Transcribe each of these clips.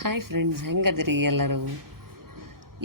Hi friends, ಹೆಂಗದಿರಿ ಎಲ್ಲರೂ?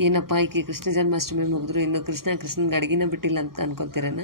ಏನಪ್ಪ ಈಕೆ ಕೃಷ್ಣ ಜನ್ಮಾಷ್ಟಮಿ ಮುಗಿದ್ರು ಇನ್ನೂ ಕೃಷ್ಣನ ಅಡುಗೆನ ಬಿಟ್ಟಿಲ್ಲ ಅಂತ ಅನ್ಕೊತೀರೇನ?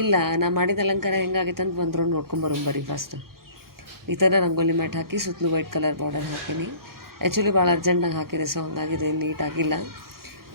ಇಲ್ಲ, ನಾ ಮಾಡಿದ ಅಲಂಕಾರ ಹೆಂಗಾಗೈತೆ ಅಂತ ಒಂದು ರೌಂಡ್ ನೋಡ್ಕೊಂಬರೋಂಬರಿ. ಫಸ್ಟ್ ಈ ಥರ ರಂಗೋಲಿ ಮ್ಯಾಟ್ ಹಾಕಿ ಸುತ್ತಲೂ ವೈಟ್ ಕಲರ್ ಬಾರ್ಡರ್ ಹಾಕೀನಿ. ಆ್ಯಕ್ಚುಲಿ ಭಾಳ ಅರ್ಜೆಂಟಾಗಿ ಹಾಕಿದೆ, ಸೊ ಹಂಗಾಗಿದೆ, ನೀಟಾಗಿಲ್ಲ.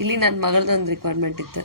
ಇಲ್ಲಿ ನನ್ನ ಮಗಳದೊಂದು ರಿಕ್ವೈರ್ಮೆಂಟ್ ಇತ್ತು.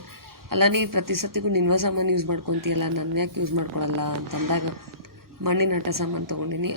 ಅಲ್ಲ, ನೀ ಪ್ರತಿ ಸತಿಗೂ ನಿನ್ನ ಸಾಮಾನು ಯೂಸ್ ಮಾಡ್ಕೊತೀಯಲ್ಲ, ನನ್ನ ಯಾಕೆ ಯೂಸ್ ಮಾಡ್ಕೊಳಲ್ಲ ಅಂತಂದಾಗ ಮಣ್ಣಿನ ಆಟ ಸಾಮಾನು ತೊಗೊಂಡಿನಿ.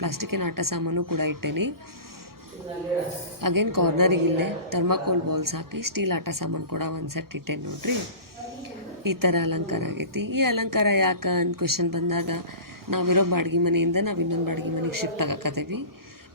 ಪ್ಲಾಸ್ಟಿಕ್ಕಿನ ಆಟ ಸಾಮಾನು ಕೂಡ ಇಟ್ಟೇನಿ. ಅಗೇನ್ ಕಾರ್ನರಿಗೆ ಇಲ್ಲೇ ಥರ್ಮಾಕೋಲ್ ಬೌಲ್ಸ್ ಹಾಕಿ ಸ್ಟೀಲ್ ಆಟ ಸಾಮಾನು ಕೂಡ ಒಂದು ಸೆಟ್ ಇಟ್ಟೇನೆ ನೋಡ್ರಿ. ಈ ಥರ ಅಲಂಕಾರ ಆಗೈತಿ. ಈ ಅಲಂಕಾರ ಯಾಕೆ ಅಂತ ಕ್ವೆಶನ್ ಬಂದಾಗ, ನಾವಿರೋ ಬಾಡಿಗೆ ಮನೆಯಿಂದ ನಾವು ಇನ್ನೊಂದು ಬಾಡಿಗೆ ಮನೆಗೆ ಶಿಫ್ಟ್ ಆಗಕತ್ತೀವಿ.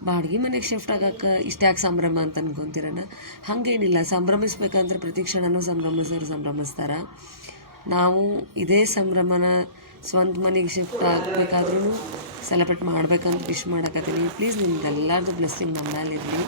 ಬಾಡಿಗೆ ಮನೆಗೆ ಶಿಫ್ಟ್ ಆಗಕ್ಕೆ ಇಷ್ಟ್ಯಾಕೆ ಸಂಭ್ರಮ ಅಂತ ಅನ್ಕೊತೀರನ? ಹಾಗೇನಿಲ್ಲ, ಸಂಭ್ರಮಿಸ್ಬೇಕಂದ್ರೆ ಪ್ರತಿ ಕ್ಷಣನೂ ಸಂಭ್ರಮಿಸ್ತಾರೆ. ನಾವು ಇದೇ ಸಂಭ್ರಮನ ಸ್ವಂತ ಮನೆಗೆ ಶಿಫ್ಟ್ ಆಗಬೇಕಾದ್ರೂ ಸೆಲೆಬ್ರೇಟ್ ಮಾಡ್ಬೇಕಂತ ವಿಶ್ ಮಾಡಕತ್ತೀನಿ. ಪ್ಲೀಸ್ ನಿಮ್ಗೆಲ್ಲರದು ಬ್ಲೆಸ್ಸಿಂಗ್ ನಮ್ಮ ಮೇಲೆ ಇರಲಿ.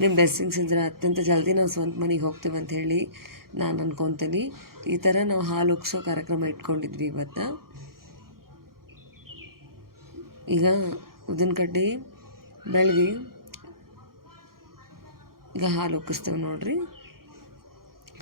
ನಿಮ್ಮ ಬ್ಲೆಸ್ಸಿಂಗ್ಸ್ ಇದ್ರೆ ಅತ್ಯಂತ ಜಲ್ದಿ ನಾವು ಸ್ವಂತ ಮನೆಗೆ ಹೋಗ್ತೀವಿ ಅಂತ ಹೇಳಿ ನಾನು ಅನ್ಕೊತೀನಿ. ಈ ಥರ ನಾವು ಹಾಲು ಉಗ್ಸೋ ಕಾರ್ಯಕ್ರಮ ಇಟ್ಕೊಂಡಿದ್ವಿ ಇವತ್ತು. ಈಗ ಉದ್ದಿನ ಕಡ್ಡಿ ಬೆಳಗ್ಗೆ ಈಗ ಹಾಲು ಉಕ್ಕಿಸ್ತೇವೆ ನೋಡ್ರಿ.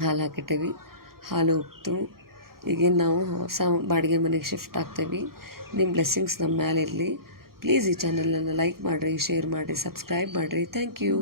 ಹಾಲು ಹಾಕಿಟ್ಟೇವಿ, ಹಾಲು ಉಕ್ತು ಈಗೇನು ನಾವು ಹೊಸ ಬಾಡಿಗೆ ಮನೆಗೆ ಶಿಫ್ಟ್ ಆಗ್ತೇವೆ. ನಿಮ್ಮ ಬ್ಲೆಸ್ಸಿಂಗ್ಸ್ ನಮ್ಮ ಮೇಲೆ ಇರಲಿ. ಪ್ಲೀಸ್ ಈ ಚಾನಲನ್ನು ಲೈಕ್ ಮಾಡಿರಿ, ಶೇರ್ ಮಾಡಿರಿ, ಸಬ್ಸ್ಕ್ರೈಬ್ ಮಾಡಿರಿ. Thank you.